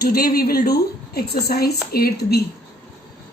Today we will do exercise 8th B.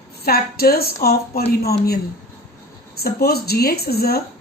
Factors of polynomial. Suppose gx is a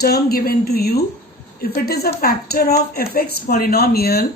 term given to you. If it is a factor of fx polynomial,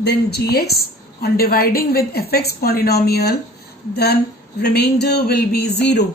then gx on dividing with fx polynomial, then remainder will be 0.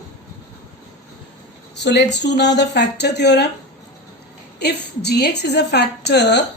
So let's do now the factor theorem. If gx is a factor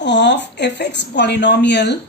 of fx polynomial,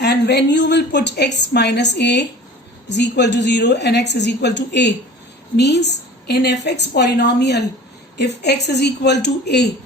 and when you will put x minus a is equal to 0 and x is equal to a, means in fx polynomial, if x is equal to a,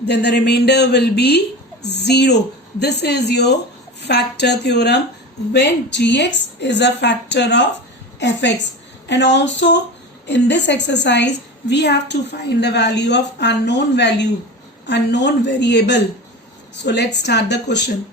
then the remainder will be 0. This is your factor theorem when gx is a factor of fx. And also in this exercise, we have to find the value of unknown variable. So let's start the question.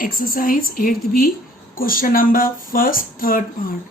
Exercise 8th B, question number first, third part.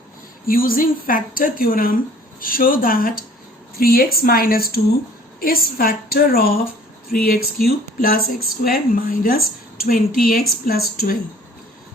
Using factor theorem, show that 3x minus 2 is factor of 3x cube plus x square minus 20x plus 12.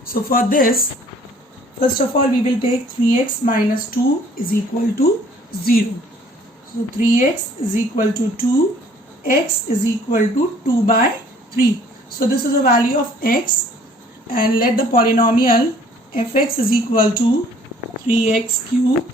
So for this, first of all, we will take 3x minus 2 is equal to 0. So 3x is equal to 2, x is equal to 2 by 3. So this is the value of x. And let the polynomial fx is equal to 3x cube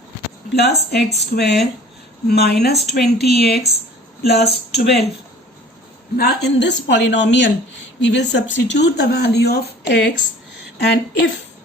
plus x square minus 20x plus 12. Now in this polynomial, we will substitute the value of x, and if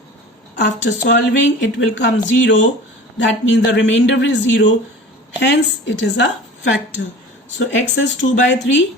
after solving it will come 0, that means the remainder is 0, hence it is a factor. So x is 2 by 3.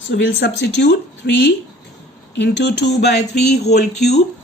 So we'll substitute 3 into 2 by 3 whole cube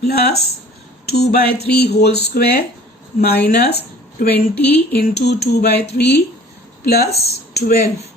plus 2 by 3 whole square minus 20 into 2 by 3 plus 12.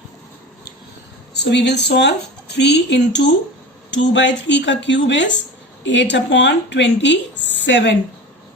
So we will solve 3 into 2 by 3 ka cube is 8 upon 27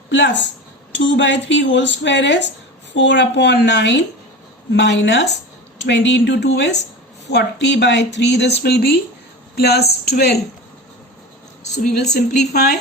plus 2 by 3 whole square is 4 upon 9 minus 20 into 2 is 40 by 3, this will be plus 12. So we will simplify.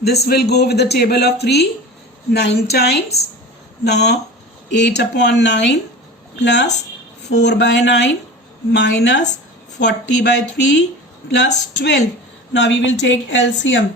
This will go with the table of 3 9 times. Now 8 upon 9 plus 4 by 9 minus 40 by 3 plus 12. Now we will take LCM.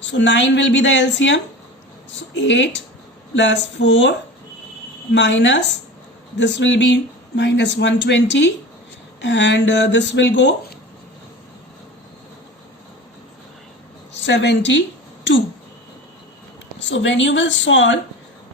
So 9 will be the LCM. So 8 plus 4 minus, this will be minus 120, and this will go 72. So when you will solve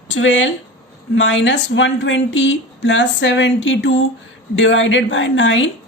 12 minus 120 plus 72 divided by 9,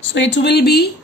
so it will be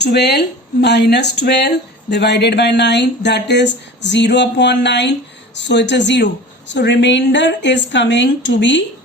12 minus 12 divided by 9, that is 0 upon 9, so it is 0. So remainder is coming to be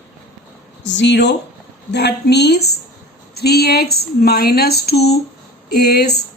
0. That means 3x minus 2 is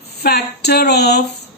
factor of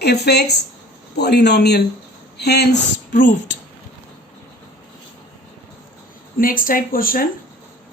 fx polynomial, hence proved. Next type question,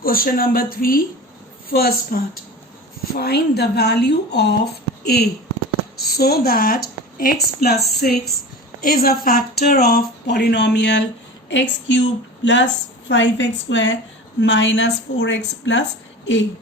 question number 3, first part. Find the value of a so that x plus 6 is a factor of polynomial x cube plus 5x square minus 4x plus a.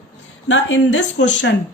Now in this question,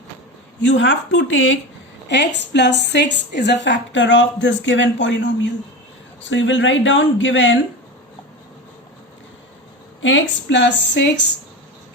you have to take x plus 6 is a factor of this given polynomial. So you will write down given x plus 6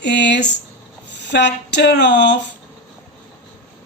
is factor of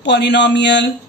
polynomial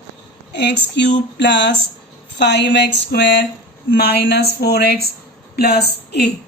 x cube plus 5x square minus 4x plus a.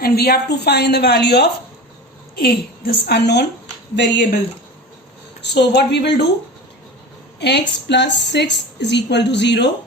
And we have to find the value of a, this unknown variable. So what we will do, x plus 6 is equal to 0,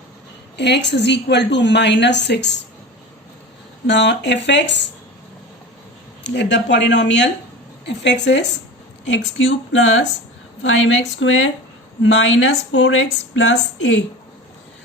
x is equal to minus 6. Now fx, let the polynomial fx is x cube plus 5x square minus 4x plus a.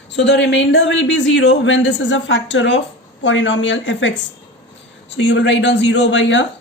So the remainder will be 0 when this is a factor of polynomial fx. So you will write down 0 over here.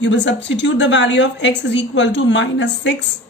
You will substitute the value of x is equal to minus 6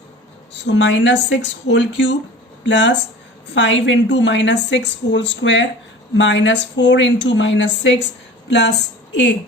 So minus 6 whole cube plus 5 into minus 6 whole square minus 4 into minus 6 plus a.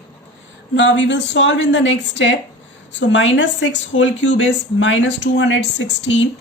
Now we will solve in the next step. So minus 6 whole cube is minus 216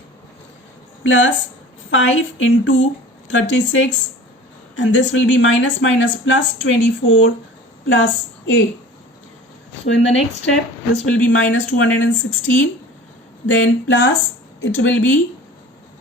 plus 5 into 36, and this will be minus minus plus 24 plus a. So in the next step, this will be minus 216, then plus it will be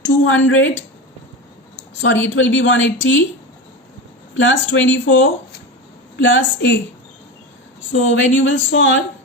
180 plus 24 plus a. So when you will solve,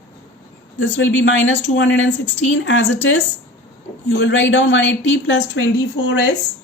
this will be minus 216 as it is. You will write down 180 plus 24 is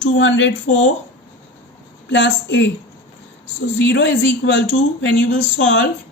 204 plus a. So 0 is equal to, when you will solve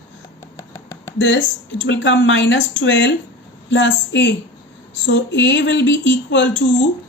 this, it will come minus 12 plus a. So a will be equal to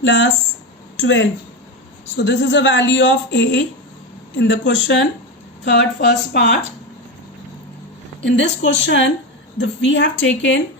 plus 12. So this is the value of a in the question, first part. In this question, we have taken,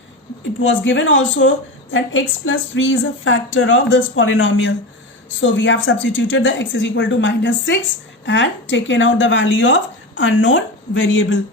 it was given also that x plus 3 is a factor of this polynomial. So we have substituted the x is equal to minus 6 and taken out the value of unknown variable.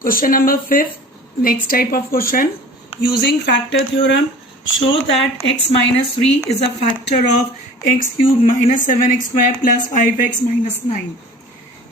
Question number 5, next type of question. Using factor theorem, show that x minus 3 is a factor of x cube minus 7x square plus 5x minus 9.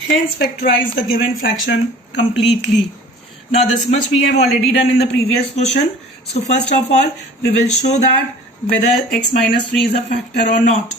Hence factorize the given fraction completely. Now this much we have already done in the previous question. So first of all, we will show that whether x minus 3 is a factor or not.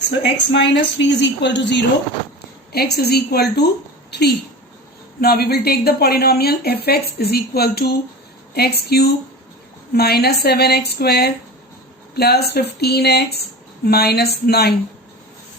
So x minus 3 is equal to 0, x is equal to 3. Now we will take the polynomial fx is equal to x cube minus 7x square plus 15x minus 9.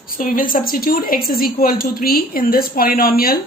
So we will substitute x is equal to 3 in this polynomial.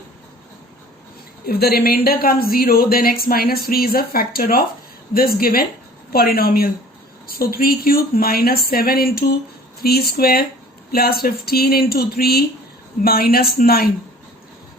If the remainder comes 0, then x minus 3 is a factor of this given polynomial. So 3 cube minus 7 into 3 square plus 15 into 3 minus 9.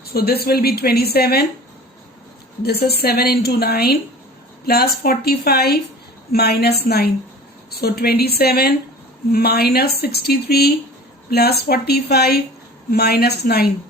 So this will be 27. This is 7 into 9 plus 45 minus 9. So 27 minus 63 plus 45 minus 9.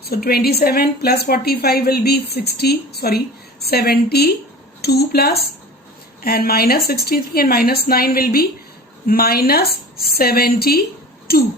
So 27 plus 45 will be 72 plus, and minus 63 and minus 9 will be minus 72.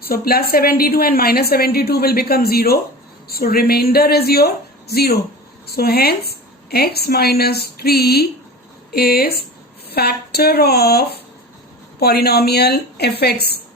So plus 72 and minus 72 will become 0. So remainder is your 0. So hence x minus 3 is factor of polynomial fx.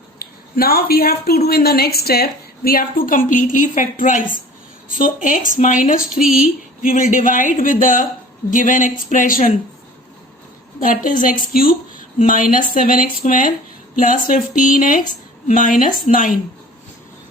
Now we have to do in the next step, we have to completely factorize. So x minus 3 we will divide with the given expression, that is x cube minus 7x square plus 15x minus 9.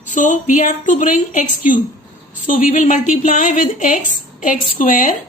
So we have to bring x cube. So we will multiply with x square.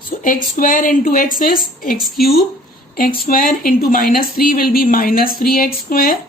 So x square into x is x cube. X square into minus 3 will be minus 3x square.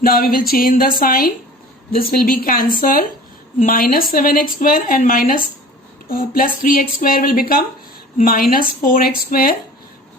Now we will change the sign. This will be cancelled. Minus 7x square and plus 3x square will become minus 4x square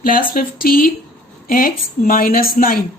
plus 15x minus 9.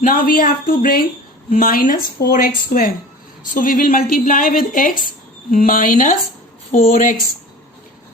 Now we have to bring minus 4x square. So we will multiply with x minus 4x.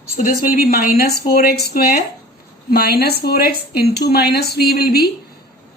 So this will be minus 4x square. Minus 4x into minus 3 will be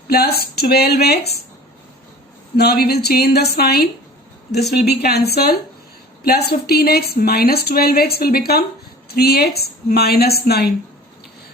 plus 12x. Now we will change the sign. This will be cancelled. Plus 15x minus 12x will become 3x minus 9.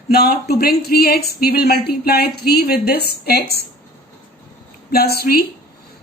Now to bring 3x, we will multiply 3 with this x plus 3.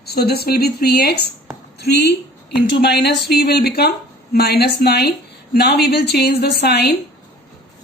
So this will be 3x. 3 into minus 3 will become minus 9. Now we will change the sign.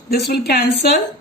This will cancel.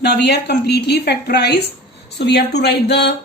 Now we have completely factorized. So we have to write the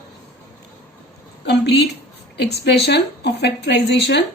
complete expression of factorization.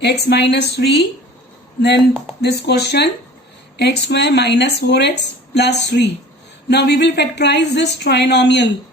X minus 3. Then this question. X square minus 4x plus 3. Now we will factorize this trinomial.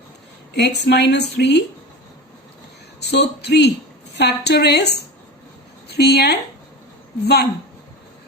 X minus 3. So 3. Factor is 3 and 1.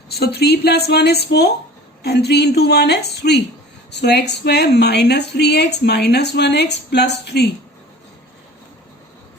So 3 plus 1 is 4 and 3 into 1 is 3. So x square minus 3x minus 1x plus 3.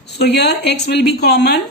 So here x will be common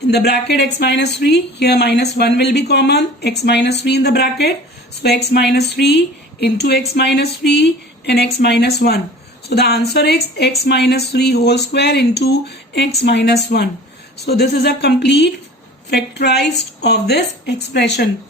in the bracket x minus 3. Here minus 1 will be common, x minus 3 in the bracket. So x minus 3 into x minus 3 and x minus 1. So the answer is x minus 3 whole square into x minus 1. So this is a complete factorized of this expression.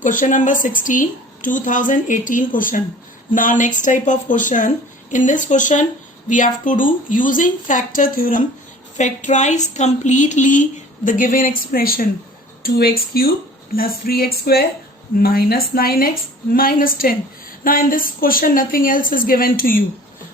Question number 16, 2018 question. Now next type of question. In this question we have to do using factor theorem, factorize completely the given expression 2x cube plus 3x square minus 9x minus 10. Now in this question nothing else is given to you.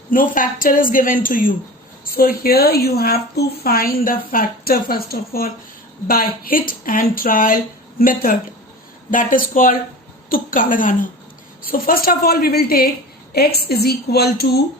No factor is given to you. So here you have to find the factor first of all by hit and trial method. That is called tukka lagana. So first of all we will take x is equal to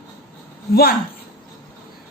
1.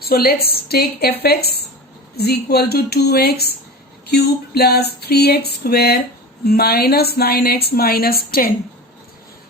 So let's take fx is equal to 2x cube plus 3x square minus 9x minus 10.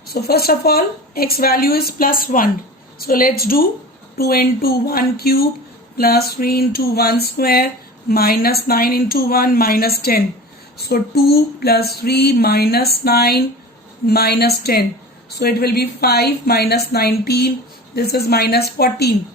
So first of all x value is plus 1. So let's do 2 into 1 cube plus 3 into 1 square minus 9 into 1 minus 10. So 2 plus 3 minus 9 minus 10. So it will be 5 minus 19. This is minus 14.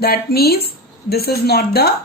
That means this is not the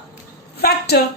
factor.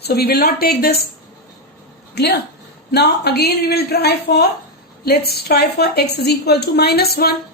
So we will not take this. Clear? Now again we will try for, let's try for x is equal to minus 1.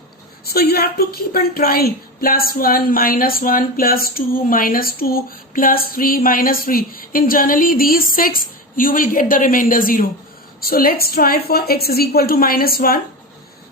So you have to keep on trying. Plus 1, minus 1, plus 2, minus 2, plus 3, minus 3. In generally these 6 you will get the remainder 0. So let's try for x is equal to minus 1.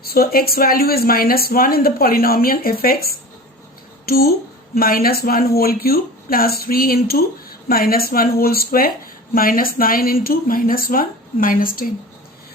So x value is minus 1 in the polynomial fx. 2 minus 1 whole cube plus 3 into minus 1 whole square minus 9 into minus 1 minus 10.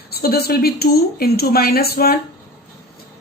So this will be 2 into minus 1.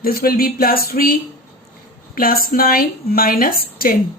This will be plus 3 plus 9 minus 10.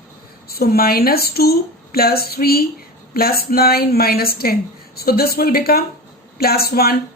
So minus 2 plus 3 plus 9 minus 10. So this will become plus 1.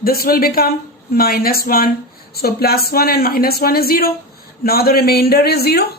This will become minus 1. So plus 1 and minus 1 is 0. Now the remainder is 0.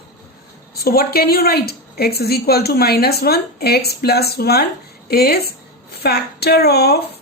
So what can you write? X is equal to minus 1. X plus 1 is factor of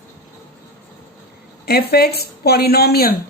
fx polynomial.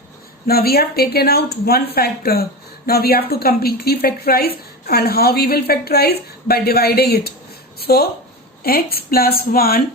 Now we have taken out one factor. Now we have to completely factorize. And how we will factorize? By dividing it. So x plus 1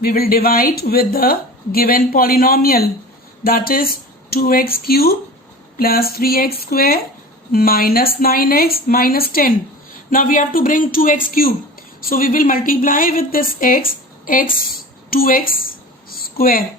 we will divide with the given polynomial. That is 2x cube plus 3x square minus 9x minus 10. Now we have to bring 2x cube. So we will multiply with this x 2x square.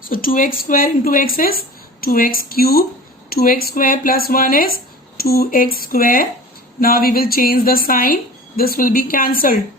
So 2x square into x is 2x cube. 2x square plus 1 is 2x square. Now we will change the sign. This will be cancelled.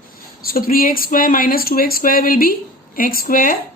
So 3x square minus 2x square will be x square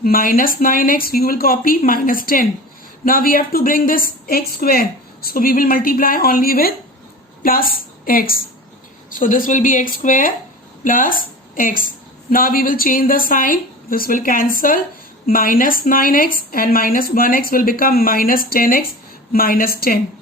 minus 9x. You will copy minus 10. Now we have to bring this x square. So we will multiply only with plus x. So this will be x square plus x. Now we will change the sign. This will cancel. Minus 9x and minus 1x will become minus 10x minus 10.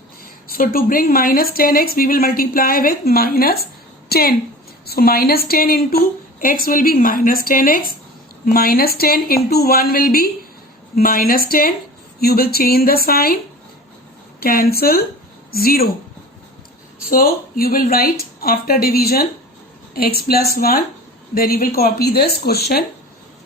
So to bring minus 10x we will multiply with minus 10. So minus 10 into x will be minus 10x. Minus 10 into 1 will be minus 10. You will change the sign. Cancel 0. So you will write after division x plus 1. Then you will copy this question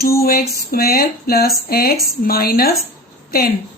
2x square plus x minus 10.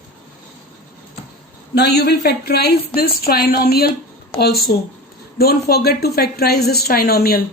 Now you will factorize this trinomial also. Don't forget to factorize this trinomial.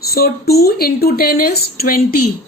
So 2 into 10 is 20.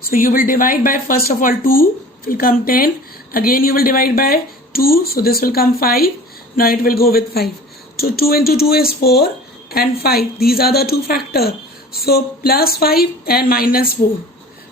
So you will divide by first of all 2. It will come 10. Again you will divide by 2. So this will come 5. Now it will go with 5. So 2 into 2 is 4 and 5. These are the two factors. So plus 5 and minus 4.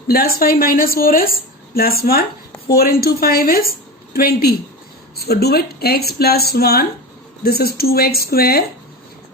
Plus 5 minus 4 is plus 1. 4 into 5 is 20. So do it x plus 1. This is 2x square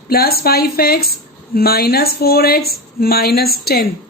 plus 5x minus 4x minus 10.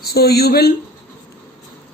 So you will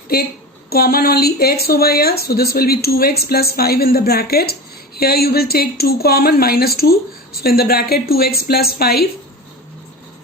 take common only x over here, so this will be 2x plus 5 in the bracket. Here you will take 2 common, minus 2, so in the bracket 2x plus 5.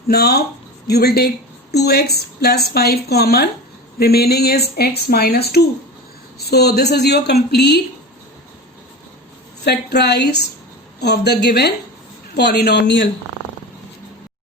Now you will take 2x plus 5 common, remaining is x minus 2. So this is your complete factorize of the given polynomial.